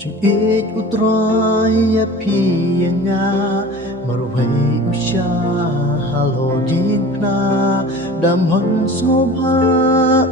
จึงอีกอุตรายยาพี่ยังงามาไว้อุชาฮัลโหลดิงพนาดำหนสงบหา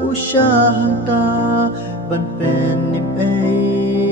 อุชาหังตาบันเป็นนิมเอ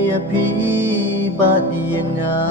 ยาพี่บาดยังงา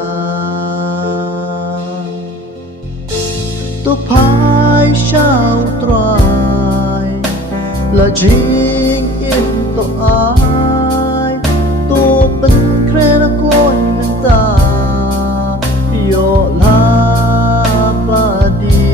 ตัวพายชาวตรายและจิงอินตัวอายตัวเป็นแคร์กลอยนันตาโยลาปาดี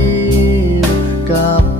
กาโป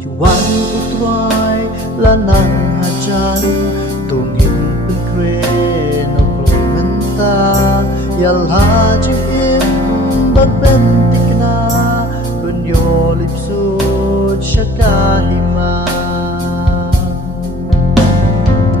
อยู่วันอุตรายและนังหาจันตัวหินเป็นเครนกลอยนันตายาลาจึงอินบันเป็นติกนาบนโยลิบสุดชะกาหิมา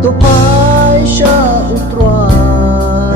ตัวพายชาอุตรา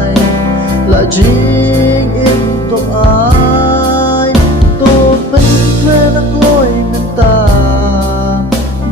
ยและจิงอินตัวอายตัวเป็นเพลงนักลอยนันตา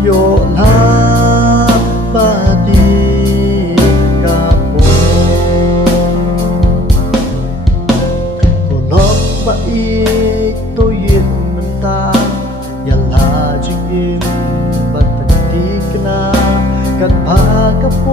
โยลาบาดีกาโปตัวลบบะอีตัวยินมันตายาลาจิงอินบัดเป็นตีกนากัดพากระโป